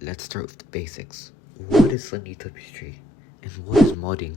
let's start with the basics. What is Slendytubbies tree? And what is modding?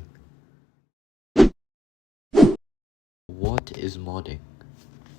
What is modding?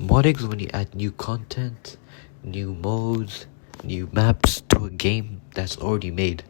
Modding is when you add new content, new modes, new maps to a game that's already made.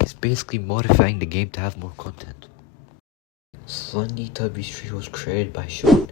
It's basically modifying the game to have more content. Slendytubbies tree was created by Sean.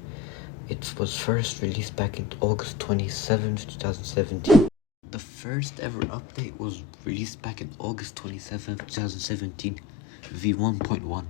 It was first released back in August 27th, 2017. The first ever update was released back in August 27th, 2017, v1.1.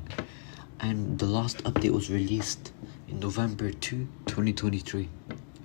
And the last update was released in November 2, 2023,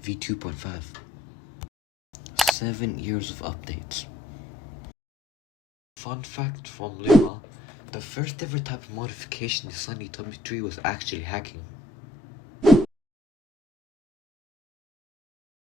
v2.5. 7 years of updates. Fun fact from Luma, the first ever type of modification to Slendytubbies tree was actually hacking.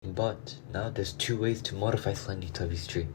But now there's two ways to modify Slendytubbies tree.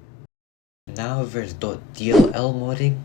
Now there's .dll modding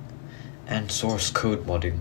and source code modding.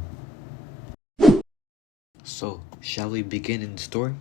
So, shall we begin in the story?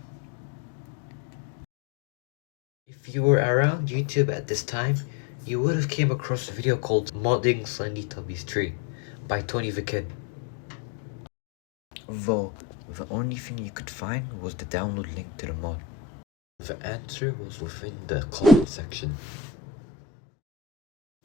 If you were around YouTube at this time, you would have came across a video called Modding Slendytubbies tree by Tony the Kid. Though, the only thing you could find was the download link to the mod. The answer was within the comment section.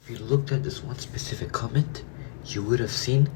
If you looked at this one specific comment, you would have seen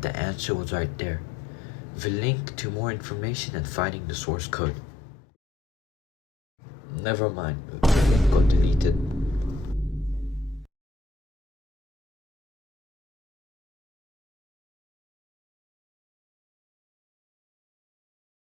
the answer was right there. The link to more information and finding the source code. Never mind, the link got deleted.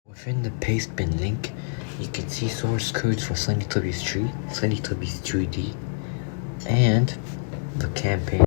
Within the paste bin link, you can see source codes for Slendytubbies tree, Slendytubbies 2D, and the campaign.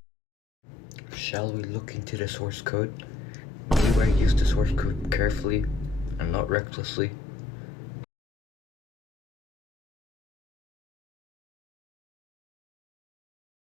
Shall we look into the source code? Beware, use the source code carefully and not recklessly.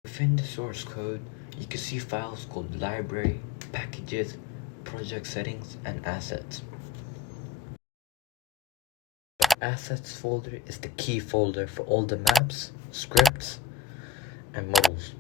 Within the source code, you can see files called library, packages, project settings, and assets. The assets folder is the key folder for all the maps, scripts, and models.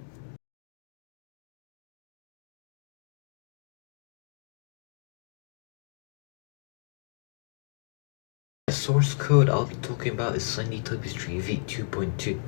The source code I'll be talking about is Slendytubbies tree v2.2.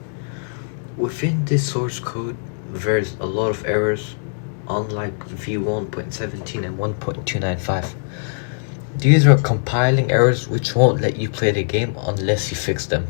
Within this source code, there's a lot of errors, unlike v1.17 and 1.295. These are compiling errors which won't let you play the game unless you fix them.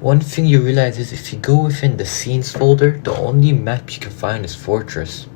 One thing you realize is if you go within the scenes folder, the only map you can find is Fortress.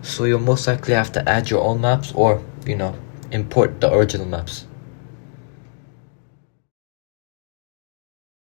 So you'll most likely have to add your own maps or, import the original maps.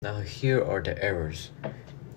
Now here are the errors.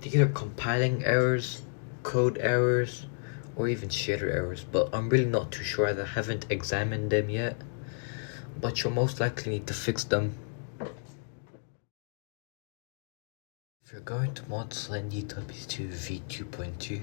These are compiling errors, code errors, or even shader errors, but I'm really not too sure as I haven't examined them yet. But you'll most likely need to fix them. If you're going to mod Slendytubbies to v2.2,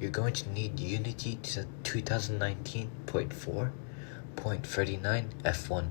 you're going to need Unity to 2019.4.39 F1.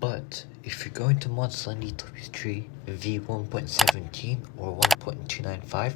But if you're going to mod Slendytubbies tree v1.17 or 1.295,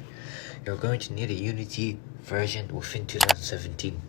you're going to need a Unity version within 2017.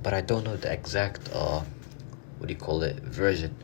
But I don't know the exact version.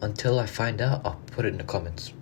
Until I find out, I'll put it in the comments.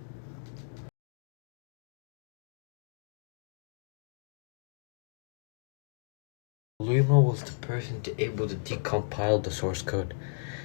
Luma was the person able to decompile the source code.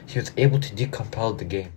He was able to decompile the game.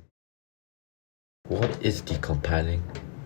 What is decompiling?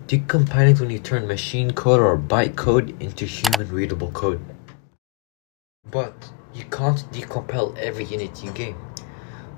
Decompiling is when you turn machine code or byte code into human readable code. But you can't decompile every Unity game.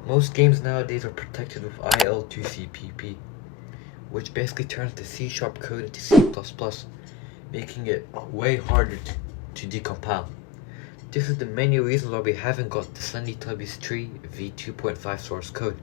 Most games nowadays are protected with IL2CPP, which basically turns the C# code into C++, making it way harder to decompile. This is the many reasons why we haven't got the Slendytubbies tree v2.5 source code.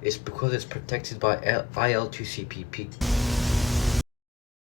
It's because it's protected by IL2CPP.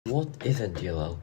What is a DLL?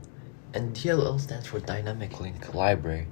A DLL stands for Dynamic Link Library,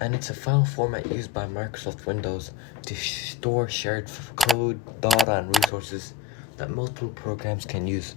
and it's a file format used by Microsoft Windows to store shared code, data, and resources that multiple programs can use.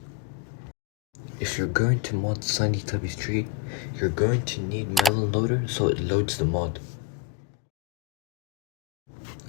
If you're going to mod Slendytubbies tree, you're going to need melon loader so it loads the mod.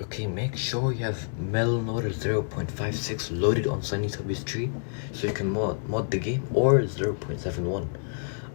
Okay, make sure you have melon loader 0.56 loaded on Slendytubbies tree so you can mod the game, or 0.71.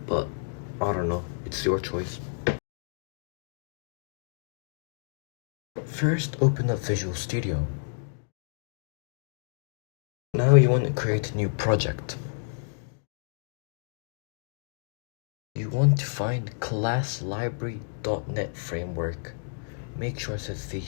But I don't know, it's your choice. First, open up Visual Studio. Now you want to create a new project. You want to find class library.net framework. Make sure it says C#.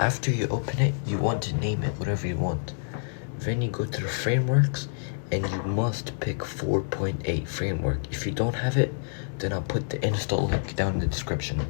After you open it, you want to name it whatever you want. Then you go to the frameworks and you must pick 4.8 framework. If you don't have it, then I'll put the install link down in the description.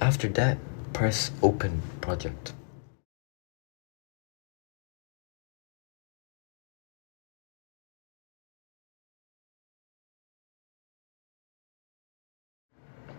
After that, press open project.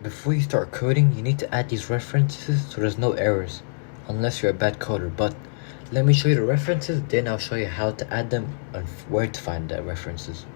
Before you start coding, you need to add these references so there's no errors, unless you're a bad coder. But let me show you the references, then I'll show you how to add them and where to find the references.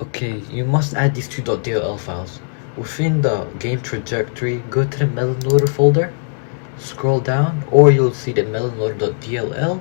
Okay, you must add these two .dll files. Within the game trajectory, go to the melon loader folder, scroll down, or you'll see the melon loader.dll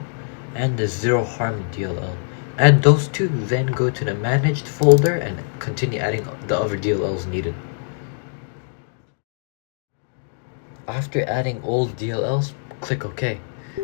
and the zero harm DLL. Add those two, then go to the managed folder and continue adding the other DLLs needed. After adding all DLLs, click OK.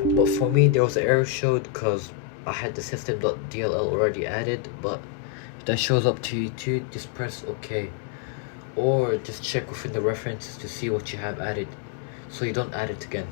But for me, there was an error showed because I had the system.dll already added, but if that shows up to you too, just press OK. Or just check within the references to see what you have added, so you don't add it again.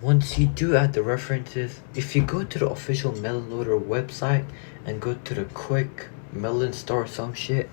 Once you do add the references, if you go to the official melon loader website and go to the quick melon store or some shit,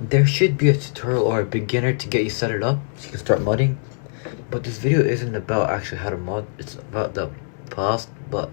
there should be a tutorial or a beginner to get you set it up so you can start modding. But this video isn't about actually how to mod, it's about the past. But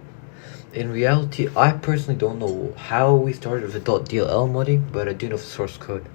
in reality, I personally don't know how we started with the .dll modding, but I do know the source code.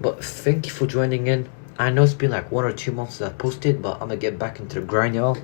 But thank you for joining in. I know it's been like 1 or 2 months that I posted, but I'm gonna get back into the grind, y'all.